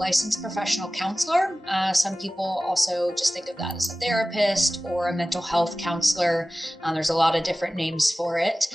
licensed professional counselor. Some people also just think of that as a therapist or a mental health counselor. There's a lot of different names for it.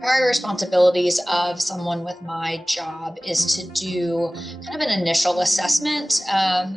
Primary responsibilities of someone with my job is to do kind of an initial assessment,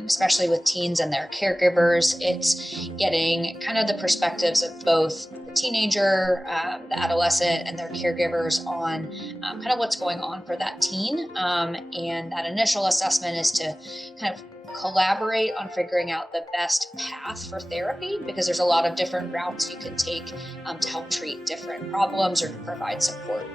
especially with teens and their caregivers. It's getting kind of the perspectives of both the teenager, the adolescent, and their caregivers on kind of what's going on for that teen. And that initial assessment is to kind of collaborate on figuring out the best path for therapy, because there's a lot of different routes you can take to help treat different problems or to provide support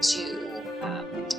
to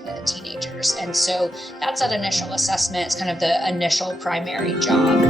the teenagers. And so that's that initial assessment. It's kind of the initial primary job.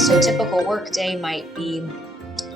So a typical work day might be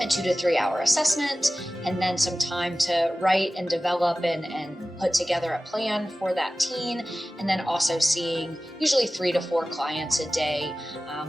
a 2 to 3 hour assessment, and then some time to write and develop and put together a plan for that teen, and then also seeing usually 3 to 4 clients a day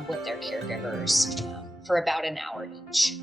with their caregivers for about an hour each.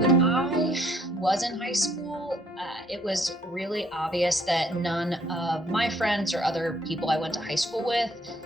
When I was in high school, it was really obvious that none of my friends or other people I went to high school with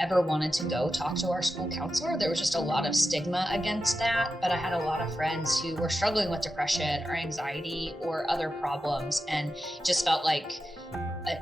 ever wanted to go talk to our school counselor. There was just a lot of stigma against that, but I had a lot of friends who were struggling with depression or anxiety or other problems, and just felt like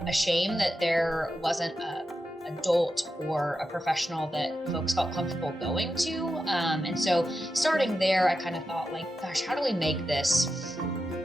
a shame that there wasn't an adult or a professional that folks felt comfortable going to. And so starting there, I kind of thought like, gosh, how do we make this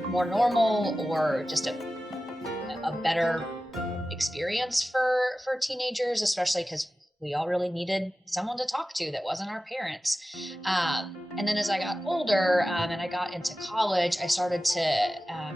more normal or just a better experience for teenagers, especially because we all really needed someone to talk to that wasn't our parents. And then as I got older and I got into college, I started to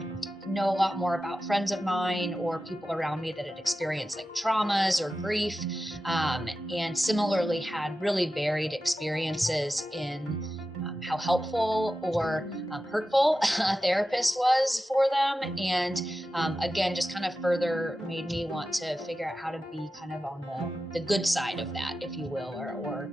know a lot more about friends of mine or people around me that had experienced like traumas or grief, and similarly had really varied experiences in how helpful or hurtful a therapist was for them. And again, just kind of further made me want to figure out how to be kind of on the good side of that, if you will, or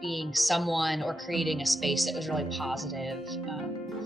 being someone or creating a space that was really positive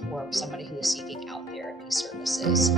for somebody who is seeking out therapy services.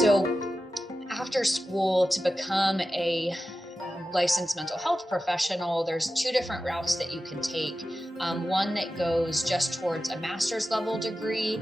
So after school, to become a licensed mental health professional, there's 2 different routes that you can take. One that goes just towards a master's level degree,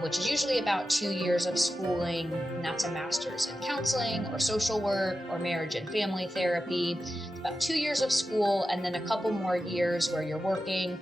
which is usually about 2 years of schooling, and that's a master's in counseling or social work or marriage and family therapy. It's about 2 years of school, and then a couple more years where you're working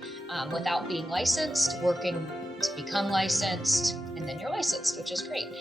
without being licensed, working to become licensed, and then you're licensed, which is great.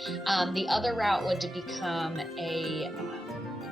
The other route would to become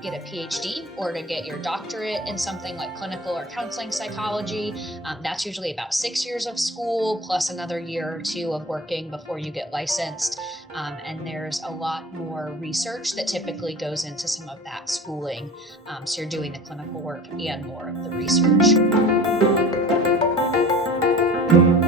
get a PhD or to get your doctorate in something like clinical or counseling psychology. That's usually about 6 years of school plus another year or 2 of working before you get licensed. And there's a lot more research that typically goes into some of that schooling. So you're doing the clinical work and more of the research.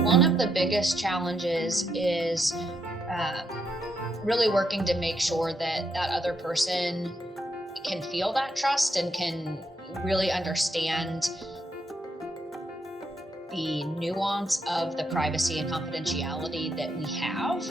One of the biggest challenges is really working to make sure that that other person can feel that trust and can really understand the nuance of the privacy and confidentiality that we have.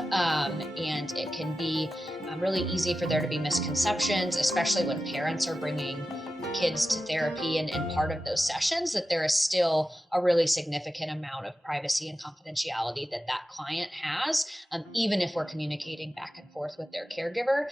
And it can be really easy for there to be misconceptions, especially when parents are bringing kids to therapy, and part of those sessions that there is still a really significant amount of privacy and confidentiality that client has, even if we're communicating back and forth with their caregiver.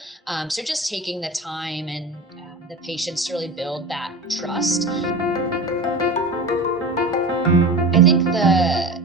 So just taking the time and the patience to really build that trust. I think the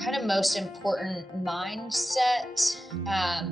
kind of most important mindset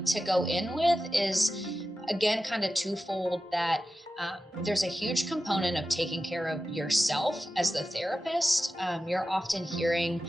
to go in with is, again, kind of twofold, that there's a huge component of taking care of yourself as the therapist. You're often hearing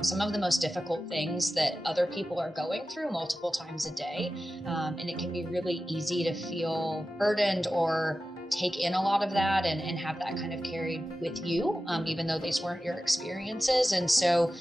some of the most difficult things that other people are going through multiple times a day. And it can be really easy to feel burdened or take in a lot of that and have that kind of carried with you, even though these weren't your experiences. And so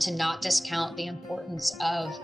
to not discount the importance of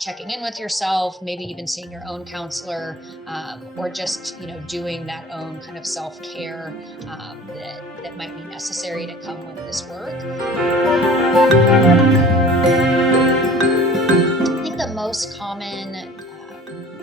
checking in with yourself, maybe even seeing your own counselor, or just, doing that own kind of self-care that might be necessary to come with this work. most common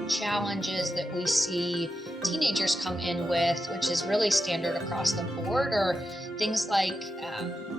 challenges that we see teenagers come in with, which is really standard across the board, are things like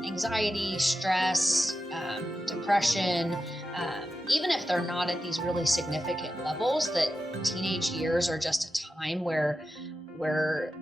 anxiety, stress, depression. Even if they're not at these really significant levels, that teenage years are just a time where we're,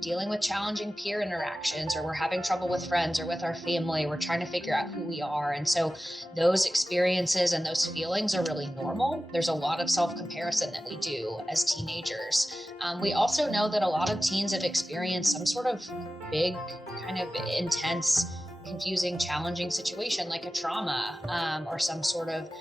dealing with challenging peer interactions, or we're having trouble with friends or with our family. We're trying to figure out who we are. And so those experiences and those feelings are really normal. There's a lot of self-comparison that we do as teenagers. We also know that a lot of teens have experienced some sort of big, kind of intense, confusing, challenging situation, like a trauma or some sort of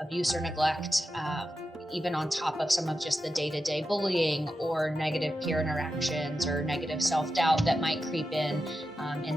abuse or neglect, even on top of some of just the day-to-day bullying or negative peer interactions or negative self-doubt that might creep in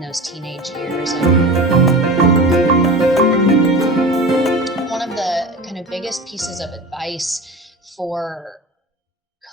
those teenage years. And one of the kind of biggest pieces of advice for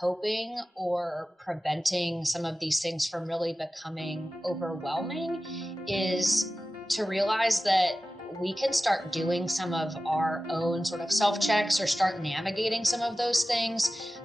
coping or preventing some of these things from really becoming overwhelming is to realize that we can start doing some of our own sort of self-checks or start navigating some of those things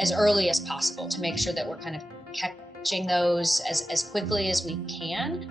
as early as possible, to make sure that we're kind of catching those as quickly as we can.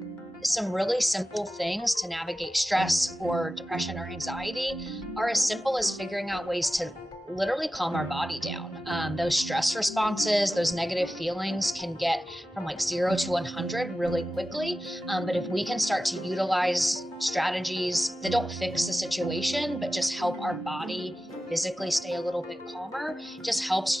Some really simple things to navigate stress or depression or anxiety are as simple as figuring out ways to literally calm our body down. Those stress responses, those negative feelings can get from like 0 to 100 really quickly. But if we can start to utilize strategies that don't fix the situation, but just help our body physically stay a little bit calmer, just helps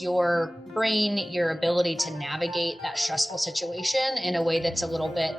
your brain, your ability to navigate that stressful situation in a way that's a little bit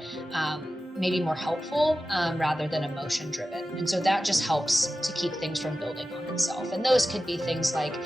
maybe more helpful rather than emotion driven. And so that just helps to keep things from building on itself. And those could be things like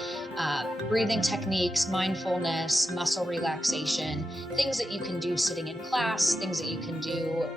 breathing techniques, mindfulness, muscle relaxation, things that you can do sitting in class, things that you can do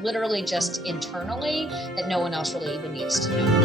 literally just internally that no one else really even needs to know.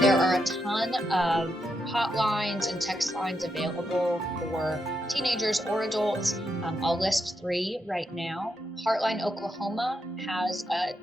There are a ton of hotlines and text lines available for teenagers or adults. I'll list 3 right now. Heartline Oklahoma has a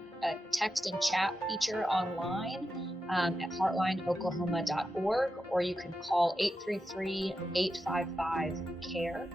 text and chat feature online at heartlineoklahoma.org, or you can call 833-855-CARE.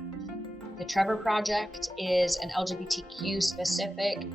The Trevor Project is an LGBTQ specific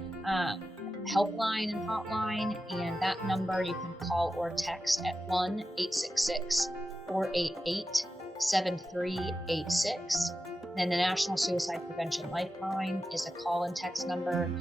helpline and hotline, and that number you can call or text at 1-866-488-7386. And the National Suicide Prevention Lifeline is a call and text number.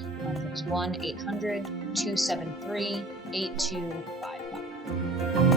It's 1-800-273-8255.